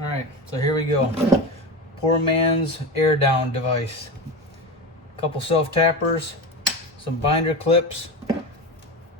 All right, so here we go. Poor man's air down device. Couple self tappers, some binder clips.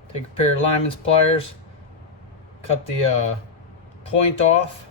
Take a pair of lineman's pliers, cut the point off.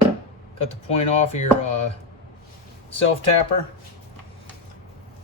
Cut the point off of your self tapper.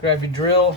Grab your drill.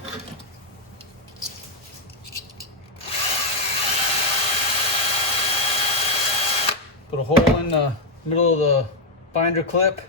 Put a hole in the middle of the binder clip.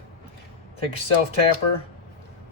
Take your self tapper.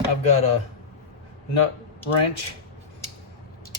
I've got a nut wrench,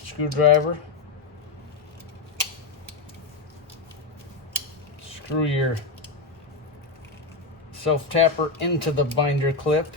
screwdriver. Screw your self tapper into the binder clip.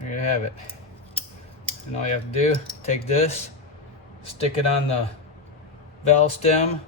There you have it. And all you have to do, take this, stick it on the valve stem.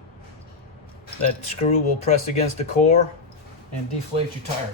That screw will press against the core and deflate your tire.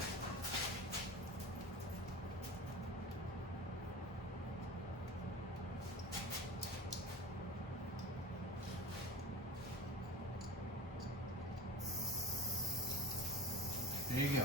There you go.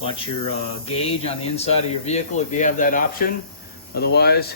Watch your gauge on the inside of your vehicle if you have that option. Otherwise,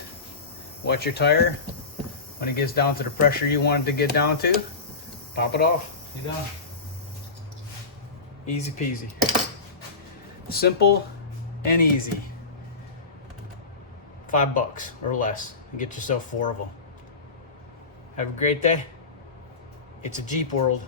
watch your tire. When it gets down to the pressure you want it to get down to, pop it off. You're done. Easy peasy. Simple and easy. $5 or less and get yourself 4 of them. Have a great day. It's a Jeep world.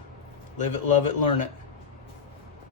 Live it, love it, learn it.